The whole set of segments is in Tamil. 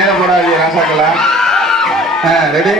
மேல போடாதீங்க ராசாக்களா. Ready?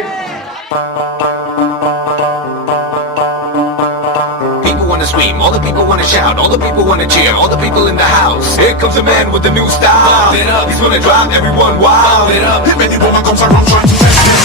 Scream, all the people wanna shout, all the people wanna cheer, all the people in the house. Here comes a man with a new style. Pump it up, he's gonna drive everyone wild. Pump it up, if any woman comes around trying to test it.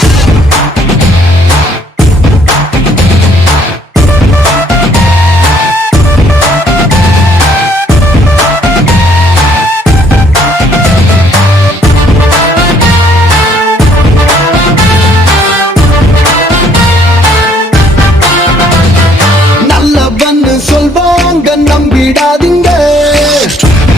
சொல்வாங்க நம்பிடாதீங்க,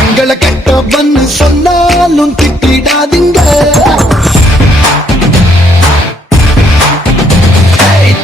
எங்களை கெட்டவன்னு சொன்னாலும் திட்டிடாதீங்க.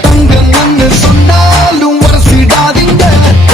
தங்கன்னு சொன்னாலும் வரசிடாதீங்க,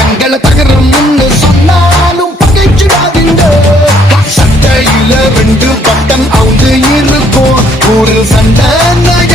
எங்களை தகரம்னு சொன்னாலும் பகைச்சிடாதீங்க. சட்டையில 2 பட்டன் அவுந்து இருக்கும், ஒரு சண்டை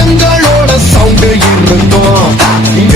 எங்களோட சவுண்டு இருக்கும்.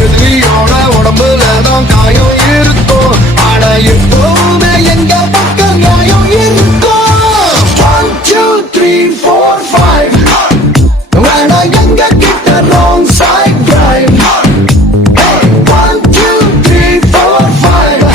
எதிரியோட உடம்புல தான் காயம் இருக்கும், ஆனா எப்போதுமே எங்க பக்கம் நியாயம் இருக்கும். 1 2 3 4 5 வேணா எங்க கிட்ட wrong side drive. 1 2 3 4 5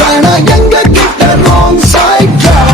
வேணா எங்க கிட்ட wrong side drive.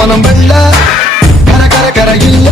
மனம் வெள்ள கர கர கர இல்ல,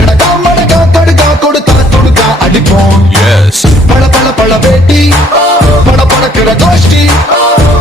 எடக்கா மடக்கா தடுக்கா கொடுத்தா தொடுக்கா அடிப்போம். பழ பழ பழ வேட்டி பட படக்கிற கோஷ்டி,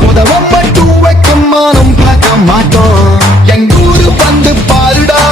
உதவம் மட்டும் வைக்கும் மானம் பார்க்க மாட்டோம். எங்கூரு வந்து பாருடா,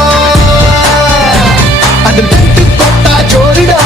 அது தட்டு கொட்டா ஜோரிடா.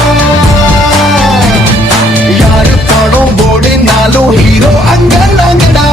யாரு படம் போடினாலும் ஹீரோ அங்க நாங்கடா.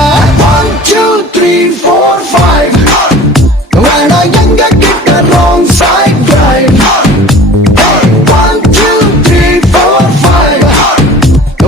1 2 3 4 5 வேணா எங்க கிட்ட wrong side drive. 1 2 3 4 5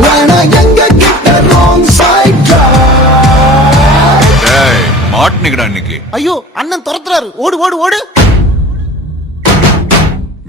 வேணா எங்க கிட்ட wrong side drive. டேய் மாட்னிக்கடா இன்னைக்கு. ஐயோ அண்ணன் துரத்துறாரு, ஓடு ஓடு ஓடு.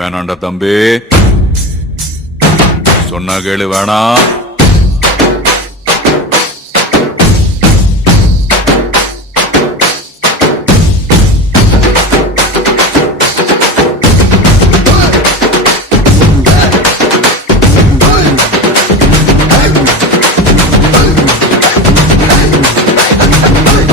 வேணாண்டா தம்பி, சொன்னா கேளு. வேணாம்.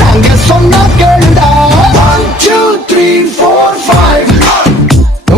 நாங்க சொன்னா கேளுடா. 1 2 3 4 5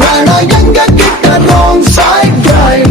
வேணா எங்க கிட்ட wrong side drive.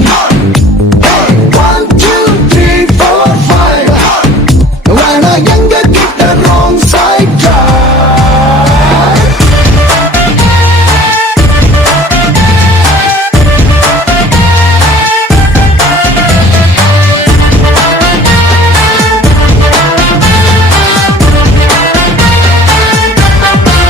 1 2 3 4 5 வேணா எங்க கிட்ட wrong side drive.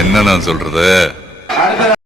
என்ன நான் சொல்றது?